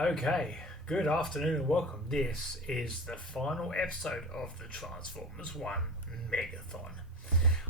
Okay, good afternoon and welcome. This is the final episode of the Transformers One Megathon.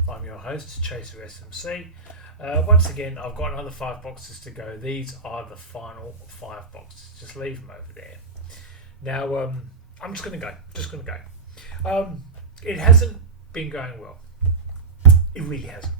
I'm your host, Chaser SMC. Once again, I've got another 5 boxes to go. These are the final 5 boxes. Just leave them over there. Now, I'm just going to go. It hasn't been going well. It really hasn't.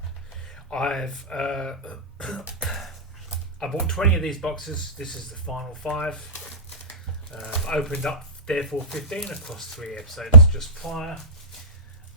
I bought 20 of these boxes. This is the final 5. Opened up, therefore, 15 across 3 episodes just prior.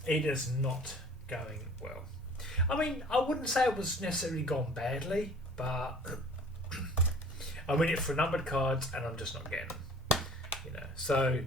It is not going well. I mean, I wouldn't say it was necessarily gone badly, but I'm in it for numbered cards and I'm just not getting them. So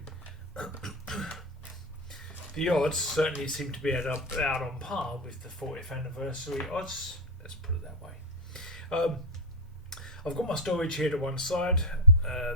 the odds certainly seem to be out on par with the 40th anniversary odds. Let's put it that way. I've got my storage here to one side.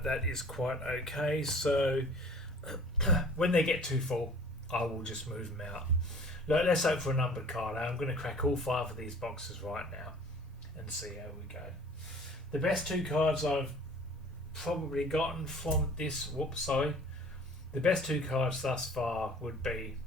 That is quite okay. So when they get too full, I will just move them out. Let's hope for a numbered card. I'm going to crack all 5 of these boxes right now and see how we go. The best 2 cards I've probably gotten from this. The best 2 cards thus far would be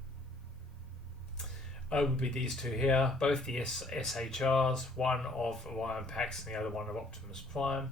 these 2 here, both the SHRs, one of Orion Pax and the other one of Optimus Prime.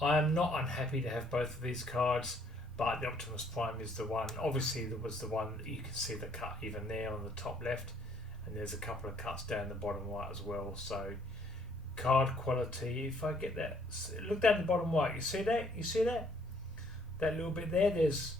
I am not unhappy to have both of these cards, but the Optimus Prime is the one. Obviously, there was the one that you can see the cut even there on the top left, and there's a couple of cuts down the bottom right as well. So, card quality, if I get that, look down the bottom right, you see that? That little bit there, there's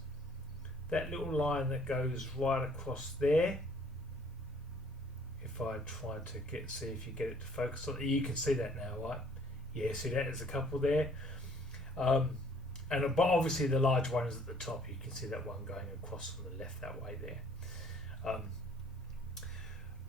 that little line that goes right across there. If I try to see if you get it to focus on it, you can see that now, right? Yeah, see that? There's a couple there. But obviously the large one is at the top. You can see that one going across from the left that way there.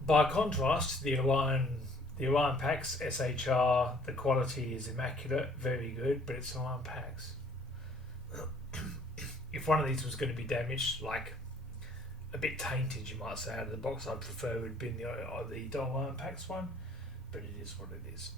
By contrast, the Orion Pax SHR, the quality is immaculate, very good, but it's Orion Pax. If one of these was going to be damaged, like a bit tainted, you might say, out of the box, I'd prefer it would have been the Orion Pax one, but it is what it is.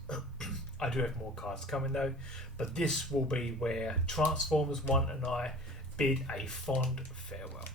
I do have more cards coming though, but this will be where Transformers One and I bid a fond farewell.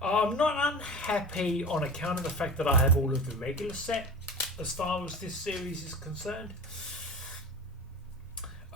I'm not unhappy on account of the fact that I have all of the regular set as far as this series is concerned.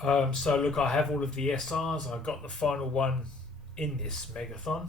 So look, I have all of the SRs. I got the final one in this Megathon.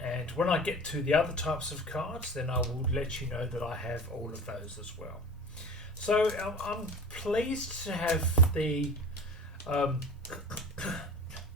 And when I get to the other types of cards, then I will let you know that I have all of those as well. So I'm pleased to have the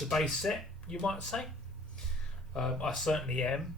base set, you might say. I certainly am,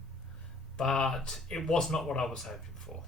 but it was not what I was hoping for.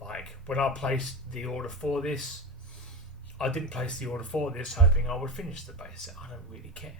Like when I placed the order for this, I didn't place the order for this hoping I would finish the base set. I don't really care.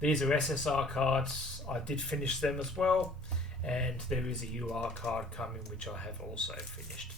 These are SSR cards. I did finish them as well, and there is a UR card coming which I have also finished.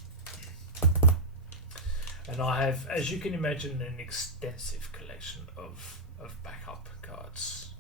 And I have, as you can imagine, an extensive collection of backup cards,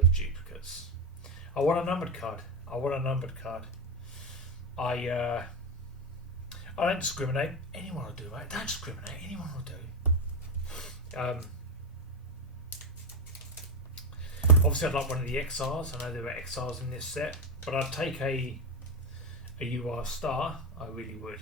of duplicates. I want a numbered card. I don't discriminate. Anyone will do, mate. Don't discriminate. Anyone will do. Obviously, I'd like one of the XRs. I know there are XRs in this set, but I'd take a UR Star. I really would.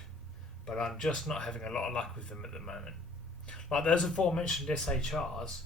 But I'm just not having a lot of luck with them at the moment. Like those aforementioned SHRs,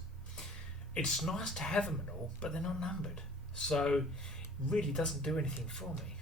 it's nice to have them and all, but they're not numbered. So, it really doesn't do anything for me.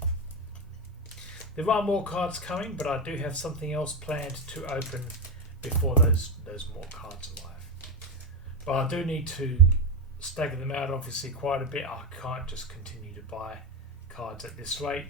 There are more cards coming, but I do have something else planned to open before those more cards arrive. But I do need to stagger them out obviously quite a bit. I can't just continue to buy cards at this rate.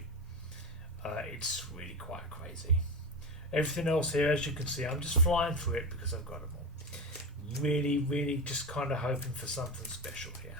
It's really quite crazy. Everything else here, as you can see, I'm just flying through it because I've got them all. Really just kind of hoping for something special here.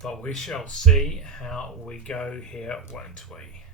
But we shall see how we go here, won't we?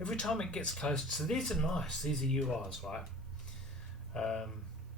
Every time it gets close, so these are nice. These are URs, right?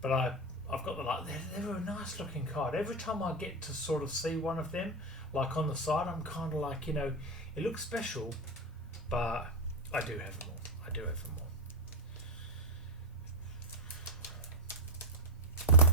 But I've got the like. They're a nice looking card. Every time I get to sort of see one of them, like on the side, I'm kind of like, it looks special, but I do have them all. I do have more.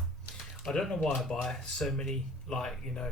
I don't know why I buy so many, like, you know,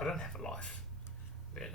I don't have a life, really.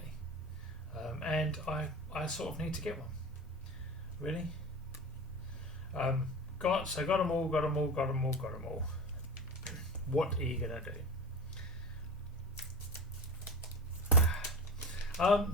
And I sort of need to get one, really. Got them all. What are you going to do? I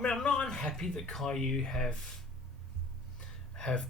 mean, I'm not unhappy that Kayou have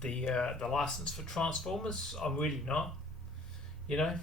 the license for Transformers. I'm really not. You know,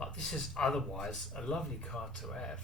like, this is otherwise a lovely card to have.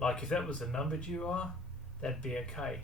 Like, if that was a numbered UR, that'd be okay.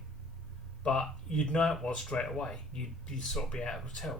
But you'd know it was straight away. You'd sort of be able to tell.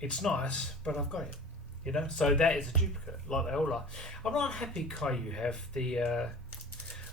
It's nice, but I've got it. You know, so that is a duplicate, like they all are. I'm not happy Kayou have the,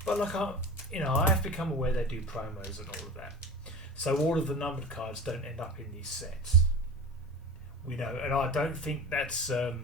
but like I have become aware they do promos and all of that. So all of the numbered cards don't end up in these sets. We know, and I don't think that's the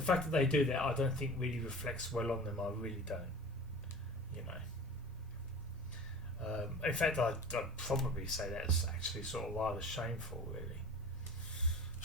fact that they do that. I don't think really reflects well on them. I really don't. You know. In fact, I'd probably say that's actually sort of rather shameful, really.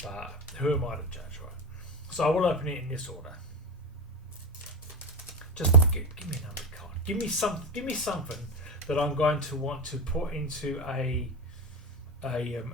But who am I to judge, right? So I will open it in this order. Just give me a numbered card. Give me something that I'm going to want to put into a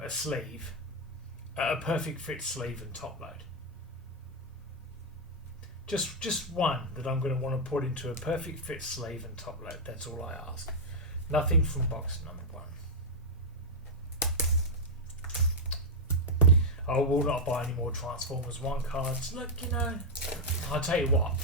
sleeve, a perfect fit sleeve and top load. Just one that I'm going to want to put into a perfect fit sleeve and top load. That's all I ask. Nothing from box number 1. I will not buy any more Transformers One cards. Look, you know, I'll tell you what,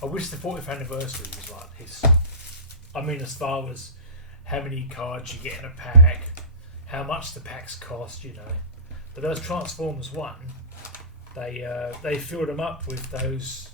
I wish the 40th anniversary was like this. I mean, as far as how many cards you get in a pack, how much the packs cost, you know. But those Transformers One, they filled them up with those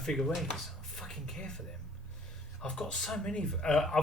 figurines. I fucking care for them. I've got so many. I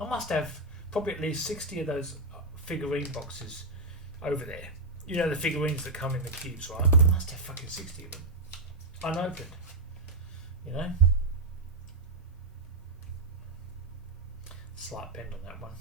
must have probably at least 60 of those figurine boxes over there. You know, the figurines that come in the cubes, right? I must have fucking 60 of them. Unopened. You know? Slight bend on that one.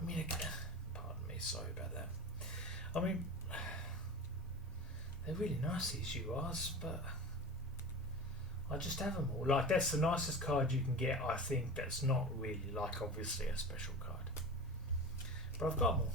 I mean, pardon me, sorry about that. I mean, they're really nice, these URs, but I just have them all. Like, that's the nicest card you can get, I think. That's not really, like, obviously a special card. But I've got more.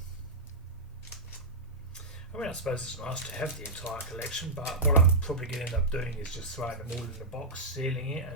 I mean, I suppose it's nice to have the entire collection, but what I'm probably going to end up doing is just throwing them all in the box, sealing it,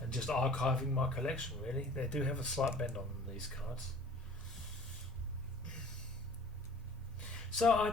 and just archiving my collection, really. They do have a slight bend on them, these cards. So, I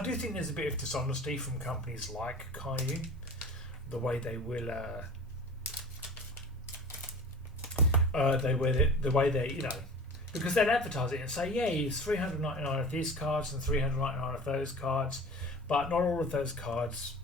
do think there's a bit of dishonesty from companies like Kayou, the way they will, because they'd advertise it and say, yeah, it's 399 of these cards and 399 of those cards, but not all of those cards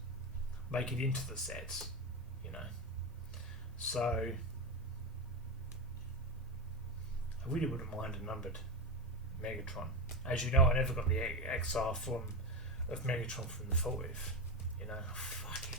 make it into the sets, you know. So I really wouldn't mind a numbered Megatron. As you know, I never got the XR of Megatron from the 40th, you know. Fucking.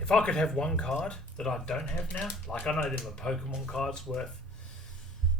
If I could have one card that I don't have now, like I know there were Pokemon cards worth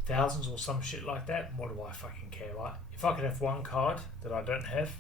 thousands or some shit like that, what do I fucking care, right? If I could have one card that I don't have,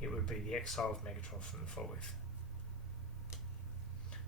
it would be the XR of Megatron from the 40th.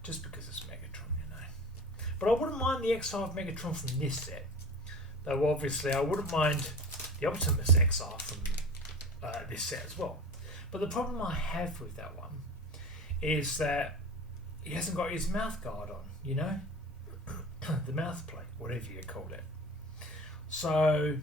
Just because it's Megatron, you know. But I wouldn't mind the XR of Megatron from this set. Though obviously I wouldn't mind the Optimus XR from this set as well. But the problem I have with that one is that he hasn't got his mouth guard on, you know? The mouth plate, whatever you call it. So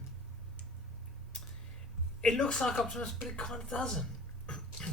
it looks like Optimus, but it kind of doesn't.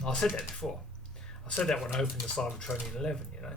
I said that before. I said that when I opened the Cybertronian 11, you know?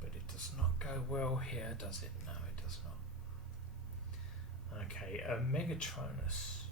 But it does not go well here, does it? No, it does not. Okay, a Megatronus.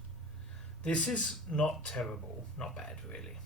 This is not terrible, not bad really.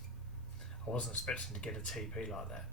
I wasn't expecting to get a TP like that.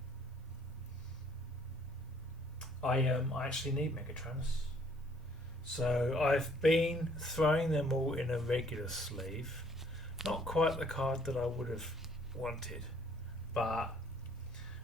I actually need Megatronus. So I've been throwing them all in a regular sleeve. Not quite the card that I would have wanted, but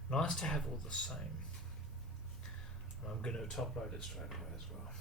nice to have all the same. And I'm going to top load it straight away as well.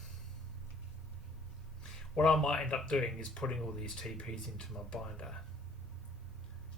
What I might end up doing is putting all these TPs into my binder,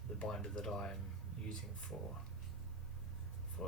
the binder that I'm using for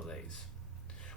these.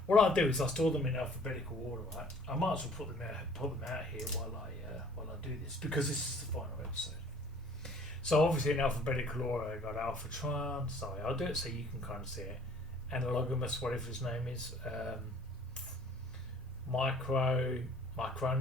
What I'll do is I'll store them in alphabetical order, right? I might as well put them out here while I do this, because this is the final episode. So obviously in alphabetical order I've got Alphatron, sorry, I'll do it so you can kind of see it. Analogamous, whatever his name is, Micronus,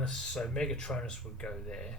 so Megatronus would go there.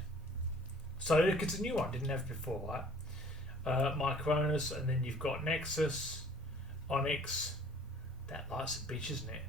So look, it's a new one, didn't have it before, right? Micronus, and then you've got Nexus, Onyx, that light's a bitch, isn't it?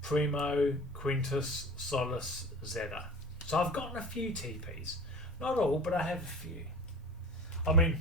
Primo, Quintus, Solus, Zeta. So I've gotten a few TPs. Not all, but I have a few. I mean,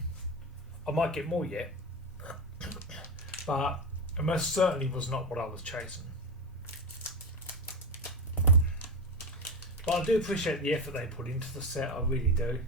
I might get more yet, but it most certainly was not what I was chasing. But I do appreciate the effort they put into the set, I really do.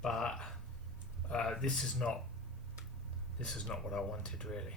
But this is not what I wanted, really.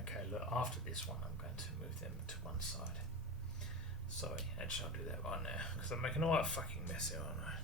Okay, look, after this one I'm going to move them to one side. Sorry, actually I'll do that right now, because I'm making a right fucking mess here, aren't I?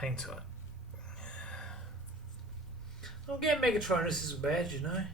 Hang tight. I'll get Megatronus as a badge, you know.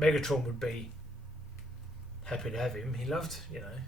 Megatron would be happy to have him. He loved, you know,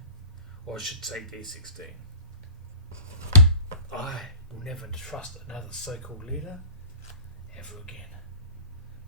or I should say D16. I will never trust another so-called leader ever again.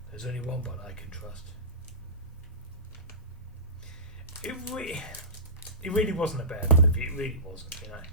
There's only one I can trust. It really wasn't a bad movie. It really wasn't, you know.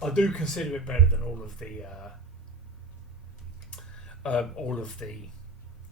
I do consider it better than all of the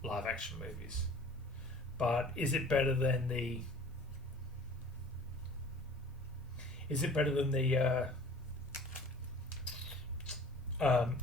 live action movies. But is it better than the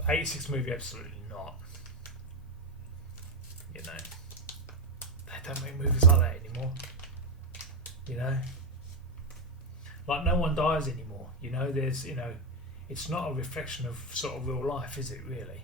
86 movie? Absolutely not. You know, they don't make movies like that anymore. You know, like no one dies anymore. You know, there's, you know, it's not a reflection of sort of real life, is it really?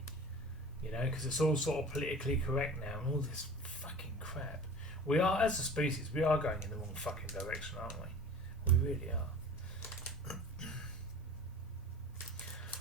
You know, because it's all sort of politically correct now and all this fucking crap. We are, as a species, we are going in the wrong fucking direction, aren't we? We really are.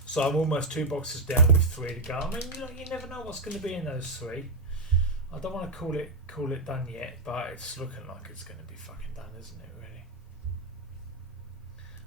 So I'm almost 2 boxes down with 3 to go. I mean, you never know what's going to be in those 3. I don't want to call it done yet, but it's looking like it's going to be fucking done, isn't it, really?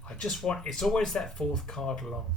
I just want, it's always that 4th card along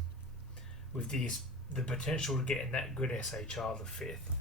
with the potential to get in that good SHR, the 5th.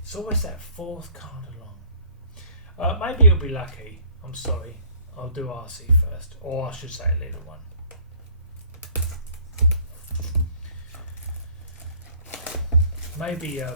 It's always that 4th card along. Maybe it'll be lucky. I'm sorry. I'll do RC first, or I should say leader 1. Maybe you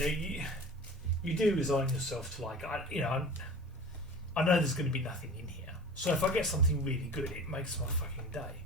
know, you do resign yourself to, like, I know there's going to be nothing in here, so if I get something really good, it makes my fucking day,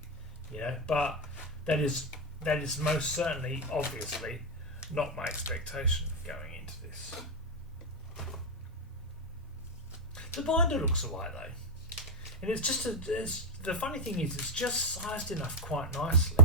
you know. But that is most certainly, obviously, not my expectation going into this. The binder looks alright though, and it's just the funny thing is it's just sized enough quite nicely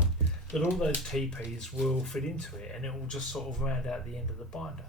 that all those TPs will fit into it, and it will just sort of round out the end of the binder.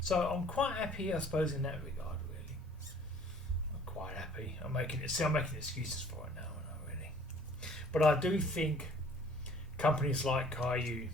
So I'm quite happy, I suppose, in that regard, really. I'm quite happy. I'm making excuses for it now, aren't I, really? But I do think companies like Kayou,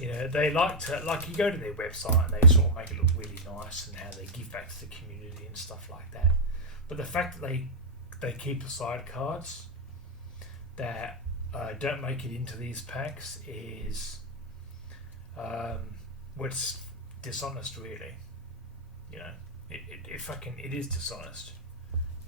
you know, they like to, like, you go to their website and they sort of make it look really nice and how they give back to the community and stuff like that. But the fact that they keep aside cards that don't make it into these packs is what's dishonest, really. You know, it is dishonest.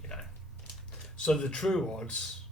You know, so the true odds,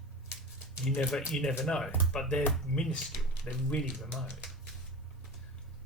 you never know, but they're minuscule. They're really remote.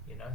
You know,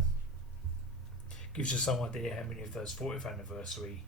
gives you some idea how many of those 40th anniversary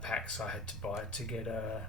packs I had to buy to get the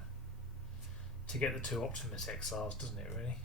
2 Optimus XRs, doesn't it, really?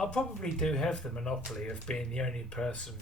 I probably do have the monopoly of being the only person,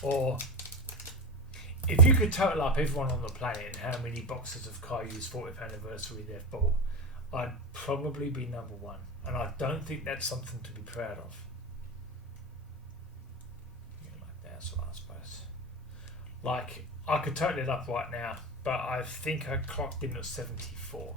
or if you could total up everyone on the planet and how many boxes of Kayou's 40th anniversary they've bought, I'd probably be number 1, and I don't think that's something to be proud of. cancel, I suppose. Like, I could total it up right now, but I think I clocked in at 74.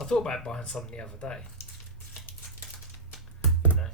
I thought about buying some the other day. You know,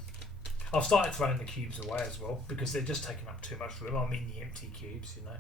I've started throwing the cubes away as well because they're just taking up too much room. I mean the empty cubes, you know.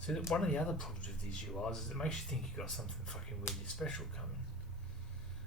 So one of the other problems with these URs is it makes you think you've got something fucking really special coming.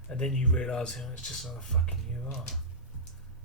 And then you realise, you know, it's just another fucking UR.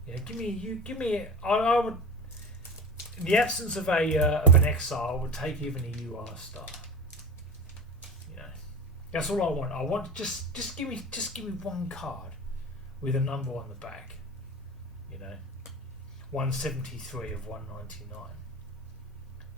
Yeah, give me. I would, in the absence of an XR, I would take even a UR star. You know, that's all I want. I want just give me one card with a number on the back. You know, 173 of 199.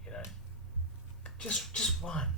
You know, just one.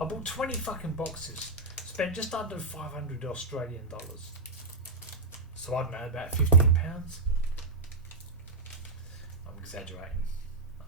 I bought 20 fucking boxes. Spent just under 500 Australian dollars. So I don't know, about £15. I'm exaggerating.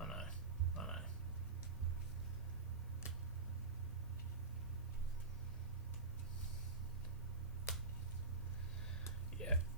I know.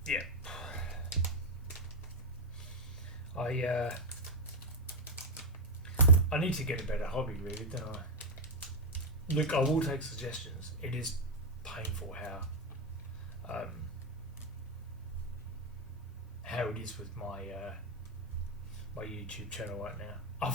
Yeah. I need to get a better hobby, really, don't I? Look, I will take suggestions. It is painful how it is with my my YouTube channel right now. I've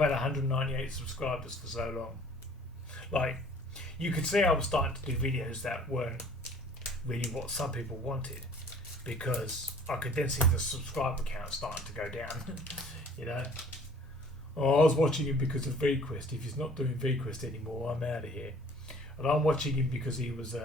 had 198 subscribers for so long. Like, you could see I was starting to do videos that weren't really what some people wanted, because I could then see the subscriber count starting to go down. You know, oh, I was watching him because of VQuest. If he's not doing VQuest anymore, I'm out of here. And I'm watching him because he was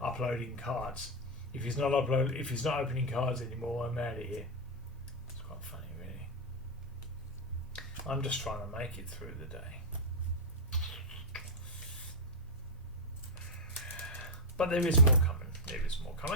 uploading cards. If he's not opening cards anymore, I'm out of here. It's quite funny, really. I'm just trying to make it through the day. But there is more coming.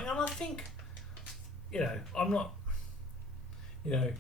And I think, you know, I'm not, you know,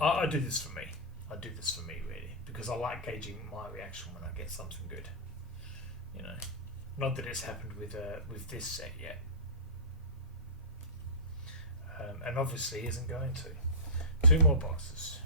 I do this for me. I do this for me, really, because I like gauging my reaction when I get something good. You know, not that it's happened with this set yet, and obviously isn't going to. 2 more boxes.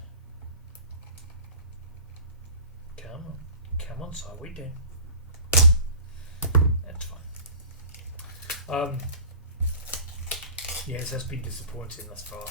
Come on, so we do. That's fine. Yes, that's been disappointing thus far,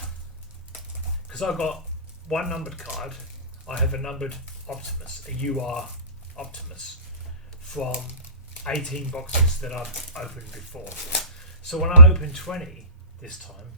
because I've got one numbered card. I have a numbered Optimus, a UR Optimus, from 18 boxes that I've opened before. So when I open 20 this time,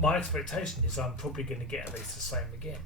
my expectation is I'm probably going to get at least the same again.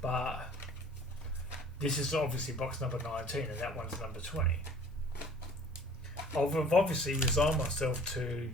But this is obviously box number 19 and that one's number 20. I've obviously resigned myself to,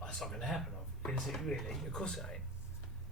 oh, it's not going to happen. Is it really? Of course it ain't.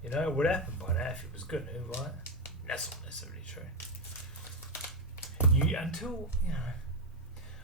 You know, it would happen by now if it was going to, right? That's not necessarily true.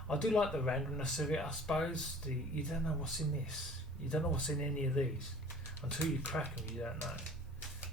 I do like the randomness of it, I suppose. You don't know what's in this. You don't know what's in any of these. Until you crack them, you don't know.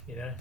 You know?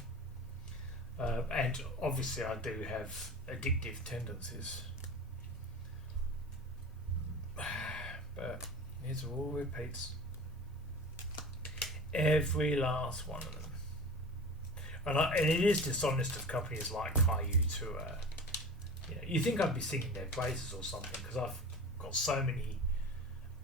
And obviously I do have addictive tendencies. But these are all repeats. Every last one of them. And it is dishonest of companies like Kayou to, you know, you think I'd be singing their praises or something, because I've got so many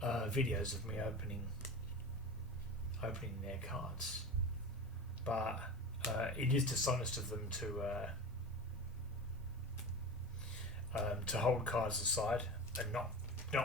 videos of me opening their cards. But it is dishonest of them to hold cards aside and not you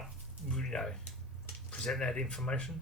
know, present that information.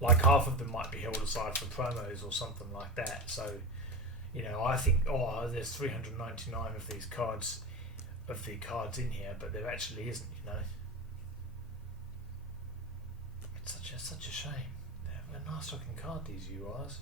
Like half of them might be held aside for promos or something like that. So, you know, I think, oh, there's 399 of these cards, of the cards in here, but there actually isn't, you know. It's such a shame. They're a nice looking card, these URs.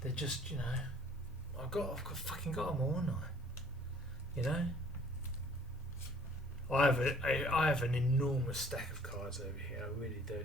They're just, you know, I've fucking got them all, haven't I? You know. I have an enormous stack of cards over here. I really do.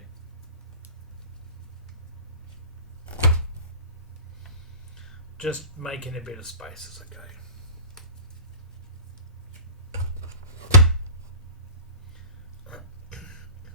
Just making a bit of space as I go.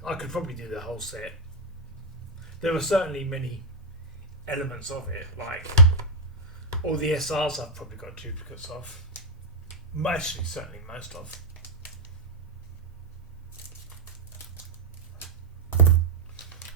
I could probably do the whole set There are certainly many elements of it, like all the SRs I've probably got duplicates of. Actually, certainly most of.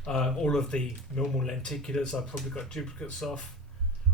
All of the normal lenticulars I've probably got duplicates of.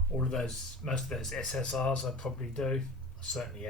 All of those, most of those SSRs I probably do. I certainly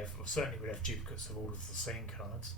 would have duplicates of all of the scene cards.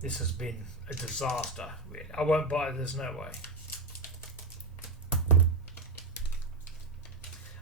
This has been a disaster, really. I won't buy it, there's no way. I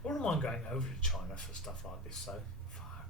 wouldn't mind going over to China for stuff like this, though.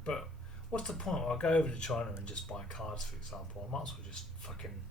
But what's the point? I'll go over to China and just buy cards, for example. I might as well just fucking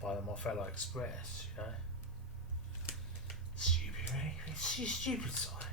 buy them off AliExpress, you know? Stupid, really. It's just stupid, side.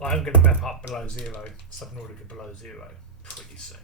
I'm going to map up below zero, Subnautica below zero, pretty soon.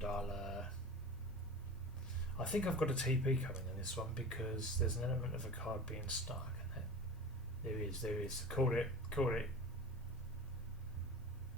And I think I've got a TP coming in this one because there's an element of a card being stuck. There is. Called it.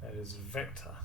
That is Vector.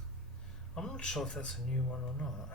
I'm not sure if that's a new one or not.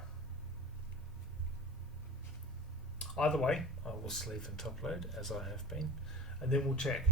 Either way, I will sleeve and top load as I have been, and then we'll check.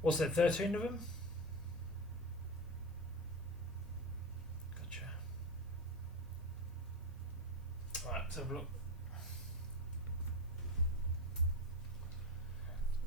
What's that, 13 of them? Gotcha. Alright, let's have a look.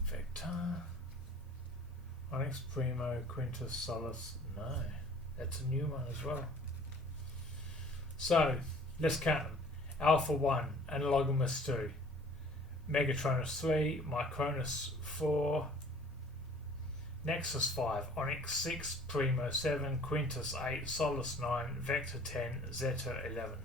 Vector. Onyx Primo, Quintus Solus. No, that's a new one as well. So, let's count them. Alpha 1, Analogamous 2, Megatronus 3, Micronus 4, Nexus 5, Onyx 6, Primo 7, Quintus 8, Solus 9, Vector 10, Zeta 11.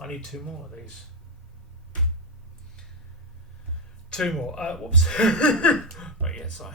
I need 2 more of these. 2 more. Whoops. Oh yeah, sorry.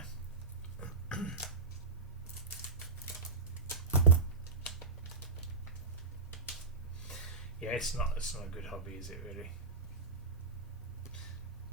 Yeah, it's not a good hobby, is it really?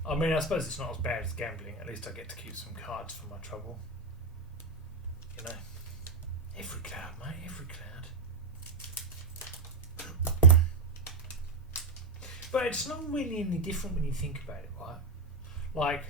I mean, I suppose it's not as bad as gambling. At least I get to keep some cards for my trouble. You know, every cloud, mate, every cloud. But it's not really any different when you think about it, right? Like,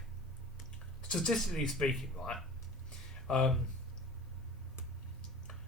statistically speaking, right?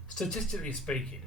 Statistically speaking,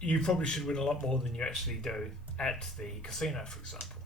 you probably should win a lot more than you actually do at the casino, for example.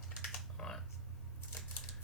Right?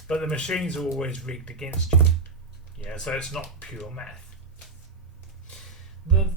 But the machines are always rigged against you. Yeah, so it's not pure math.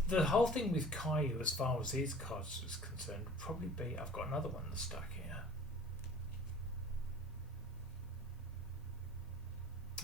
The whole thing with Kayou, as far as these cards is concerned, would probably be, I've got another one that's stuck here.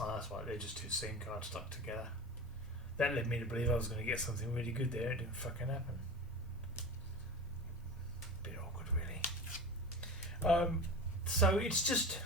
Oh, that's right, they're just 2 scene cards stuck together. That led me to believe I was going to get something really good there. It didn't fucking happen. Bit awkward, really. So it's just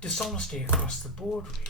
dishonesty across the board, really.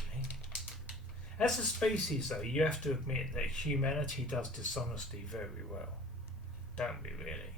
As a species, though, you have to admit that humanity does dishonesty very well, don't we? Really,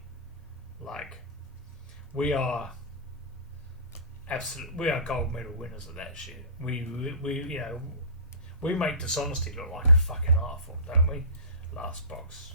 like we are gold medal winners of that shit. We make dishonesty look like a fucking art form, don't we? Last box.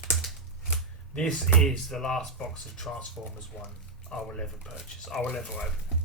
This is the last box of Transformers One I will ever purchase. I will ever open.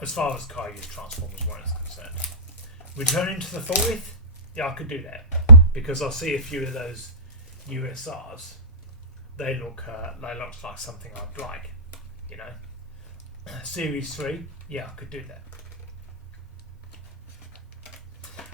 As far as Kayou Transformers One is concerned. Returning to the 40th? Yeah, I could do that. Because I see a few of those USRs. They look like something I'd like, you know. Series 3, yeah, I could do that.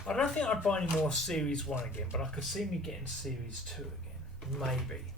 I don't think I'd buy any more Series 1 again, but I could see me getting Series 2 again. Maybe.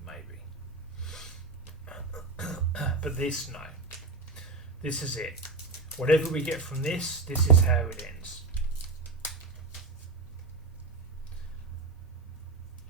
But this, no. This is it. Whatever we get from this is how it ends.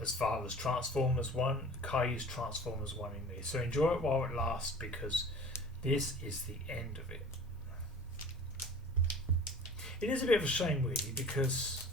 As far as Transformers 1, Kayou's Transformers 1 in me. So enjoy it while it lasts, because this is the end of it. It is a bit of a shame, really, because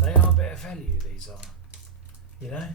they are better value, these are. You know?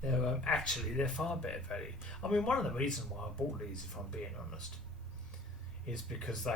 They're far better value. I mean, one of the reasons why I bought these, if I'm being honest, is because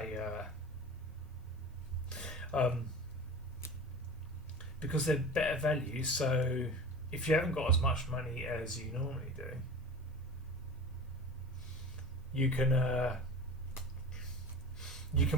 because they're better value. So if you haven't got as much money as you normally do, you can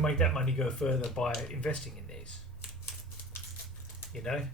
make that money go further by investing in these. You know,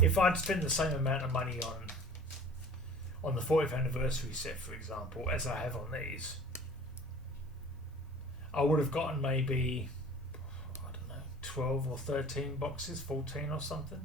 if I'd spend the same amount of money on the 40th anniversary set, for example, as I have on these, I would have gotten maybe, I don't know, 12 or 13 boxes, 14 or something.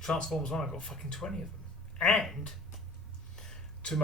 Transformers One, I got fucking 20 of them. And to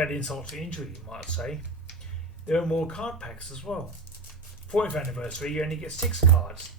add insult to injury, you might say, there are more card packs as well. 40th anniversary, you only get 6 packs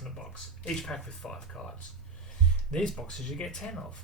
in a box, each pack with 5 cards. These boxes you get 10 of.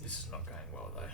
This is not going well though.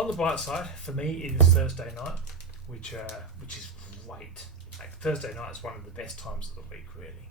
On the bright side, for me, it is Thursday night, which is great. Like, Thursday night is one of the best times of the week, really,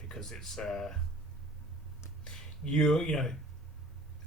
because it's you know.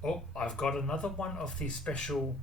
Oh, I've got another one of these special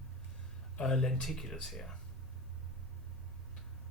lenticulars here.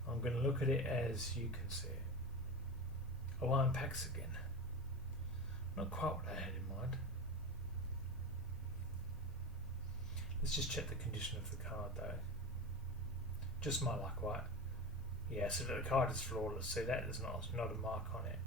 I'm going to look at it as you can see it. Hawaiian packs again. Not quite what I had in mind. Let's just check the condition of the card though. Just my luck, right? Yeah, so the card is flawless. See that? There's not a mark on it.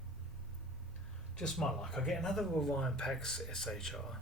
Just my luck. I get another Hawaiian Packs SHR.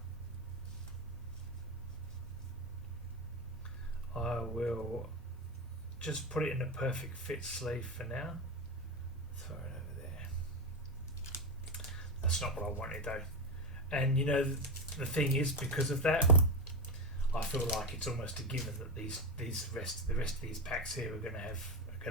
I will just put it in a perfect fit sleeve for now. Throw it over there. That's not what I wanted though. And you know, the thing is, because of that, I feel like it's almost a given that the rest of these packs here are gonna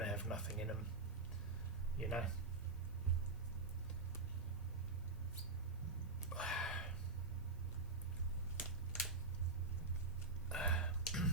have nothing in them. You know.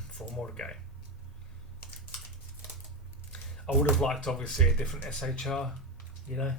4 more to go. I would have liked obviously a different SHR, you know,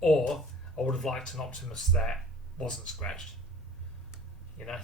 or I would have liked an Optimus that wasn't scratched, you know.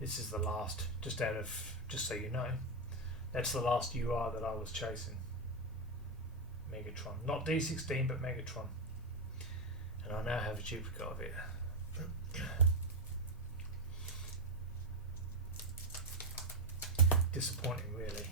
This is the last, just so you know, that's the last UR that I was chasing. Megatron, not D16 but Megatron, and I now have a duplicate of it. Disappointing, really.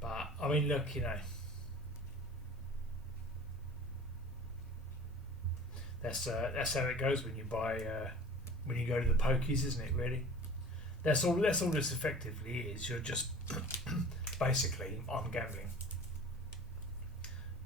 But I mean, look, you know, that's how it goes when you buy when you go to the pokies, isn't it? Really, that's all this effectively is. You're just basically, I'm gambling.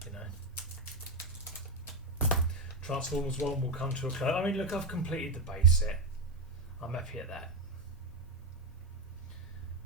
You know. Transformers One will come to a close. I mean, look, I've completed the base set. I'm happy at that.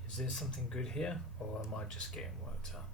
Is there something good here, or am I just getting worked up?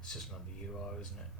It's just another UR, isn't it?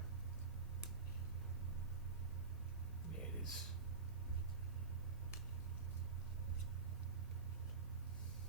Yeah, it is.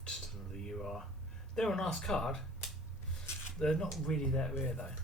Just another UR. They're a nice card. They're not really that rare though.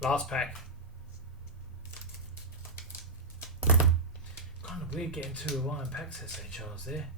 Last pack. Kind of weird getting 2 Hawaiian Packs SHRs there.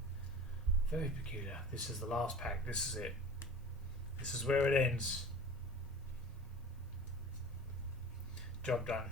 Very peculiar. This is the last pack. This is it. This is where it ends. Job done.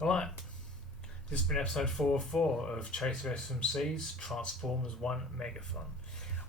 Alright. This has been episode 404 of Chaser SMC's Transformers One Megathon.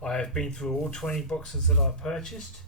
I have been through all 20 boxes that I purchased.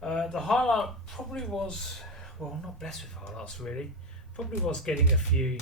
The highlight probably was, well, not blessed with highlights really, probably was getting a few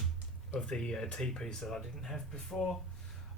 of the TPs that I didn't have before,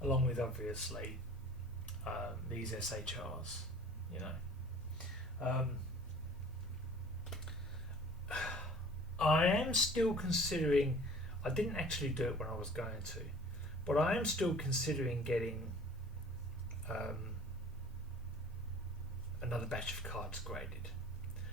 along with obviously these SHRs, you know. I am still considering, I didn't actually do it when I was going to, but I am still considering getting another batch of cards graded,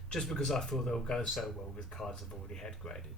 just because I feel they'll go so well with cards I've already had graded.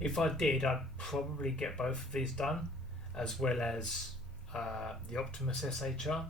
If I did, I'd probably get both of these done, as well as the Optimus SHR.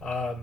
But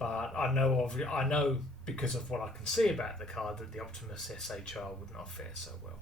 I know because of what I can see about the card that the Optimus SHR would not fare so well.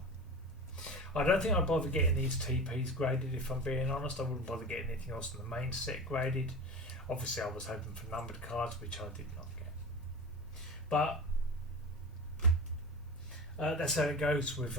I don't think I'd bother getting these TPs graded, if I'm being honest. I wouldn't bother getting anything else in the main set graded. Obviously, I was hoping for numbered cards, which I did not get. But that's how it goes with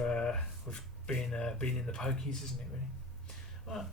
being in the pokies, isn't it, really? Well,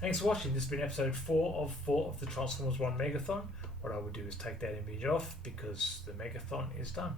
thanks for watching. This has been episode 4 of the Transformers One Megathon. What I would do is take that image off because the Megathon is done.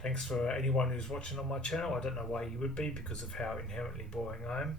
Thanks for anyone who's watching on my channel. I don't know why you would be because of how inherently boring I am.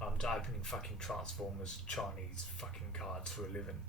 I'm opening fucking Transformers Chinese fucking cards for a living.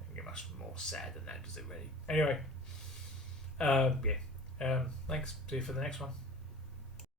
I think it much more sad than that, does it really? Anyway, thanks. See you for the next one.